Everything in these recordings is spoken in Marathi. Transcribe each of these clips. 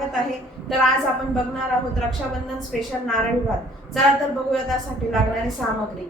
स्वागत आहे. तर आज आपण बघणार आहोत रक्षाबंधन स्पेशल नारळी भात. चला तर बघूया त्यासाठी लागणारी सामग्री.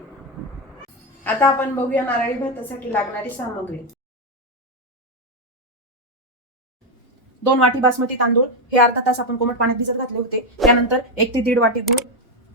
आता आपण बघूया नारळी भातासाठी लागणारी सामग्री. 2 वाटी बासमती तांदूळ हे अर्धा तास आपण कोमट पाण्यात भिजत घातले होते. त्यानंतर 1 ते 1.5 वाटी गूळ,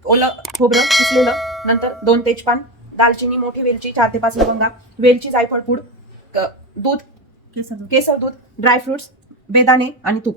ओलं खोबरं किसलेलं, नंतर 2 तेजपान, दालचिनी, मोठी वेलची, 4 ते 5 लवंगा, वेलची, जायफळ पूड, दूध, केसर दूध, ड्रायफ्रुट्स, बेदाणे आणि तूप.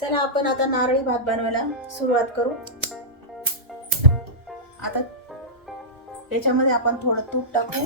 चला आपण आता नारळी भात बनवायला सुरुवात करू. आता याच्यामध्ये आपण थोडं तूप टाकू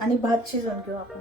आणि भात शिजवून घेऊ. आपण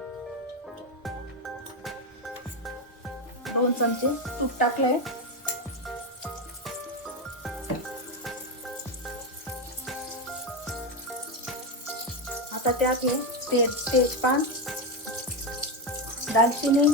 2 चमचे तूप टाकलंय. आता त्यात तेजपान, दालचिनी,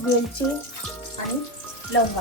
वेलची आणि लवंगा.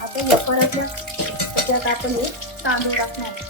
आता हे परतल्या त्यात आपण हे तांदूळ टाकणार.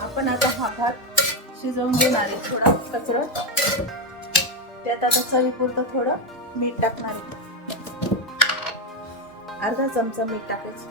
आपण आता हा भात शिजवून घेणार आहे. थोडा कचरा त्यात आता चवीपुरतं थोडं मीठ टाकणार आहे. अर्धा चमचा मीठ टाकायचं.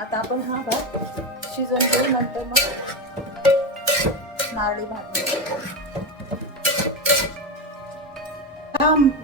आता आपण हा भात शिजवून घेऊ. नंतर मग नारळी भात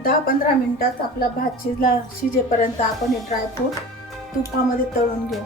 10-15 मिनिटात आपला भात शिजेपर्यंत आपण हे ड्रायफ्रूट तुपामध्ये तळून घेऊ.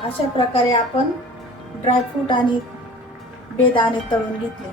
अशा प्रकारे आपण ड्रायफ्रूट आणि बेदाणे तळून घेतले.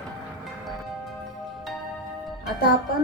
आता आपण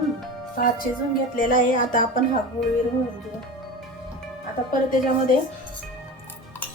भात शिजवून घेतलेला आहे. आता आपण हा गूळ विरघळून घेऊ. आता परत त्याच्यामध्ये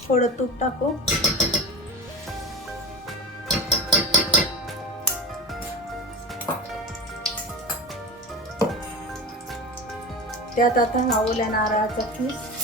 थोडं तूप टाकू. त्यात आता हा ओल्या नारळाचा किस,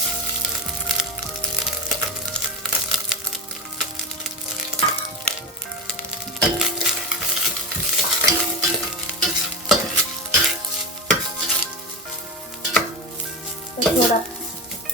थोडा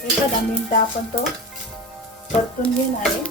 1 मिनिट आपण तो परतून घेणार आहे.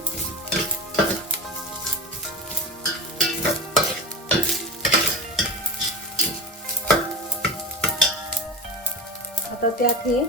आता त्यात हे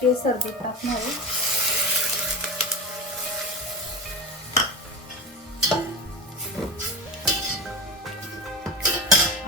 केसर दूध टाकणार आहे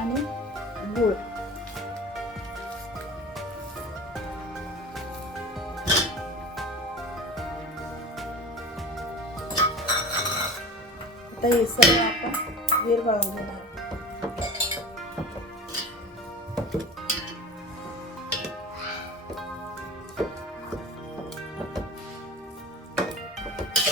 आणि गूळ. आता हे सगळं आपण विरघळून घेणार.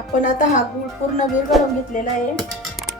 आपण आता हा गूळ पूर्ण विरघळून घेतलेला आहे.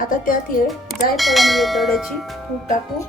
आता त्यात हे जायफळ आणि वेलदोड्याची पूड टाकू.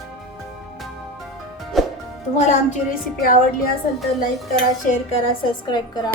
तुम्हाला आमची रेसिपी आवडली असेल तर लाईक करा, शेअर करा, सबस्क्राईब करा.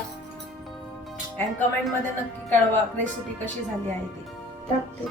आणि कमेंट मध्ये नक्की कळवा रेसिपी कशी झाली आहे ती. टाकते.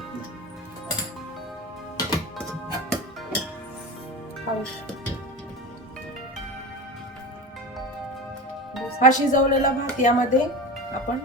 हा शिजवलेला भात यामध्ये आपण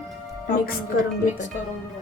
मिक्स करून मिक्स घेतो. करून घेऊ.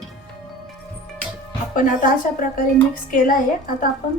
आपण आता अशा प्रकारे मिक्स केला आहे. आता आपण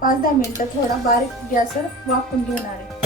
5-10 मिनिटं थोडा बारीक गॅसवर वाफवून घेणार आहे.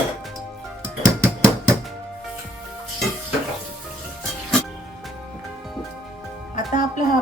आता आपला हा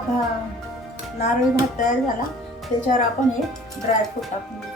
नारळी भात तयार झाला. त्याच्यावर आपण हे ड्रायफ्रूट टाकून घेऊ.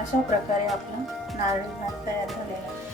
अशा प्रकारे आपला नारळी भात तयार झालेला आहे.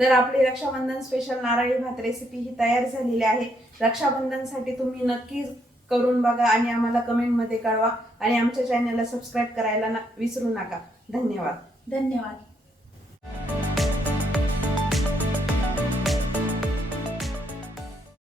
तर आपली रक्षाबंधन स्पेशल नारळी भात रेसिपी ही तयार झालेली आहे. रक्षाबंधनसाठी तुम्ही नक्की करून बघा आणि आम्हाला कमेंट मध्ये कळवा आणि आमच्या चॅनलला सबस्क्राईब करायला विसरू नका. धन्यवाद. धन्यवाद.